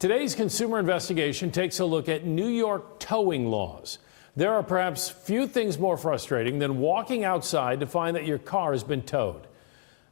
Today's consumer investigation takes a look at New York towing laws. There are perhaps few things more frustrating than walking outside to find that your car has been towed.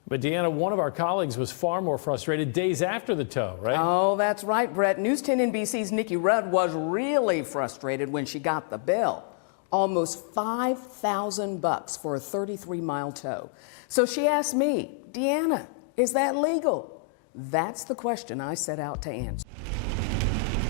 But Deanna, one of our colleagues was far more frustrated days after the tow, right? Oh, that's right, Brett. News 10 NBC's Nikki Rudd was really frustrated when she got the bill. Almost $5,000 for a 33-mile tow. So she asked me, Deanna, is that legal? That's the question I set out to answer.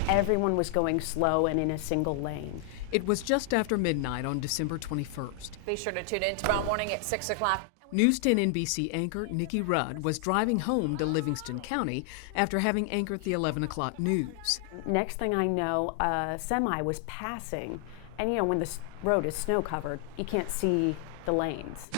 Everyone was going slow and in a single lane. It was just after midnight on December 21st. Be sure to tune in tomorrow morning at 6 o'clock. News 10 NBC anchor Nikki Rudd was driving home to Livingston County after having anchored the 11 o'clock news. Next thing I know, a semi was passing. And when the road is snow covered, you can't see the lanes.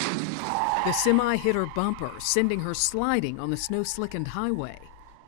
The semi hit her bumper, sending her sliding on the snow-slickened highway.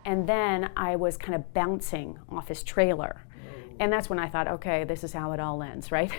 And then I was kind of bouncing off his trailer. And that's when I thought, okay, this is how it all ends, right?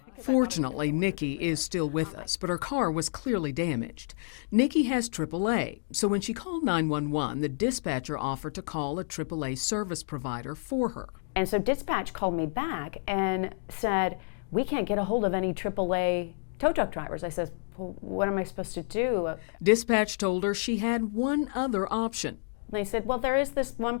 Fortunately, Nikki is still with us, but her car was clearly damaged. Nikki has AAA, so when she called 911, the dispatcher offered to call a AAA service provider for her. And so dispatch called me back and said, we can't get a hold of any AAA tow truck drivers. I said, well, what am I supposed to do? Dispatch told her she had one other option. They said, well, there is this one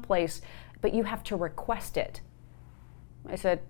place, but you have to request it. I said,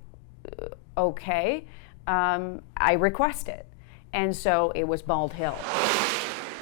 okay. I request it. And so it was Bald Hill.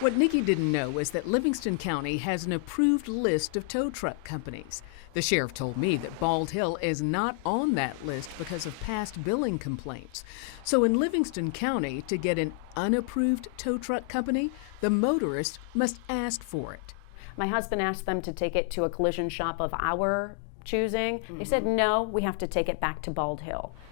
What Nikki didn't know is that Livingston County has an approved list of tow truck companies. The sheriff told me that Bald Hill is not on that list because of past billing complaints. So in Livingston County, to get an unapproved tow truck company, the motorist must ask for it. My husband asked them to take it to a collision shop of our choosing. They said, no, we have to take it back to Bald Hill.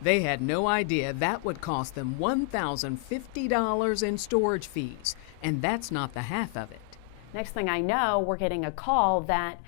They had no idea that would cost them $1,050 in storage fees, and that's not the half of it. Next thing I know, we're getting a call that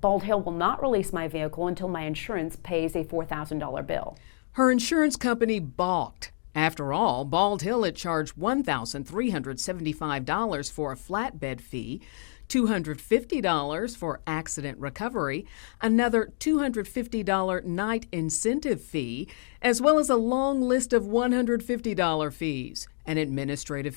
Bald Hill will not release my vehicle until my insurance pays a $4,000 bill. Her insurance company balked. After all, Bald Hill had charged $1,375 for a flatbed fee, $250 for accident recovery, another $250 night incentive fee, as well as a long list of $150 fees, an administrative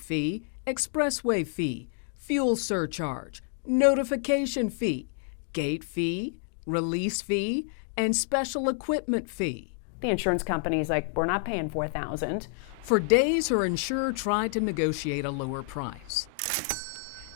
fee, expressway fee, fuel surcharge, notification fee, gate fee, release fee, and special equipment fee. The insurance company's like, we're not paying $4,000. For days, her insurer tried to negotiate a lower price.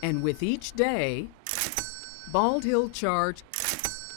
And with each day, Bald Hill charged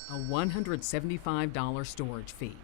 a $175 storage fee.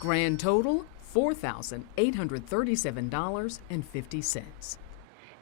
Grand total, $4,837.50.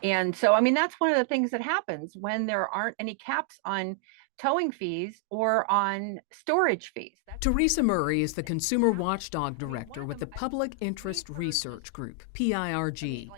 And so, that's one of the things that happens when there aren't any caps on towing fees or on storage fees. Teresa Murray is the Consumer Watchdog Director with the Public Interest Research Group, PIRG.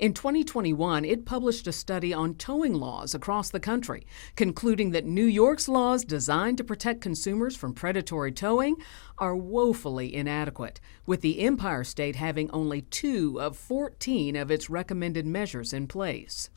In 2021, it published a study on towing laws across the country, concluding that New York's laws designed to protect consumers from predatory towing are woefully inadequate, with the Empire State having only 2 of 14 of its recommended measures in place.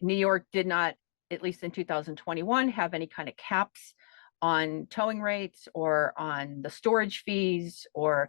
New York did not, at least in 2021, have any kind of caps on towing rates or on the storage fees or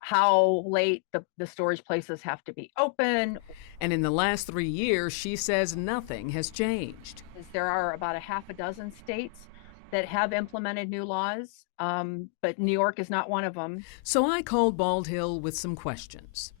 how late the storage places have to be open. And in the last 3 years, she says nothing has changed. There are about a half a dozen states that have implemented new laws, but New York is not one of them. So I called Bald Hill with some questions.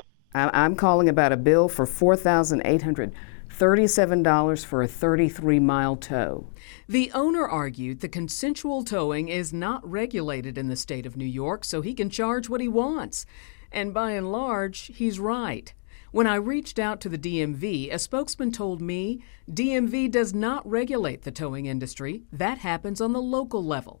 I'm calling about a bill for $4,837 for a 33-mile tow. The owner argued the consensual towing is not regulated in the state of New York, so he can charge what he wants. And by and large, he's right. When I reached out to the DMV, a spokesman told me DMV does not regulate the towing industry. That happens on the local level,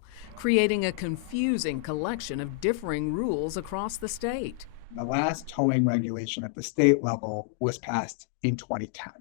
creating a confusing collection of differing rules across the state. The last towing regulation at the state level was passed in 2010.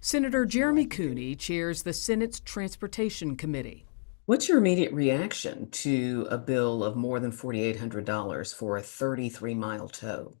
Senator Jeremy Cooney chairs the Senate's Transportation Committee. What's your immediate reaction to a bill of more than $4,800 for a 33-mile tow?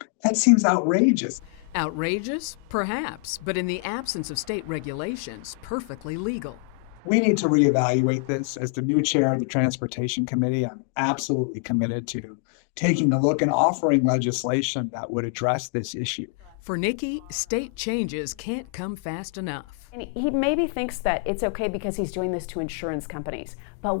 That seems outrageous. Outrageous? Perhaps, but in the absence of state regulations, perfectly legal. We need to reevaluate this. As the new chair of the Transportation Committee, I'm absolutely committed to taking a look and offering legislation that would address this issue. For Nikki, state changes can't come fast enough. And he maybe thinks that it's okay because he's doing this to insurance companies, but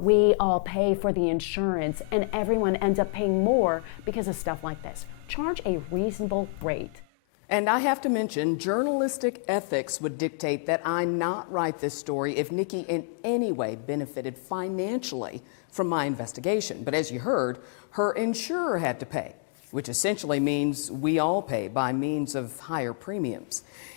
we all pay for the insurance and everyone ends up paying more because of stuff like this. Charge a reasonable rate. And I have to mention, journalistic ethics would dictate that I not write this story if Nikki in any way benefited financially from my investigation. But as you heard, her insurer had to pay, which essentially means we all pay by means of higher premiums.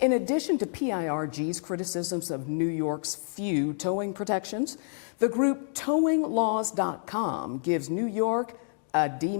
In addition to PIRG's criticisms of New York's few towing protections, the group towinglaws.com gives New York a D-.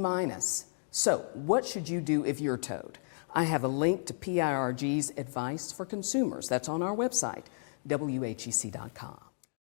So what should you do if you're towed? I have a link to PIRG's advice for consumers. That's on our website, WHEC.com.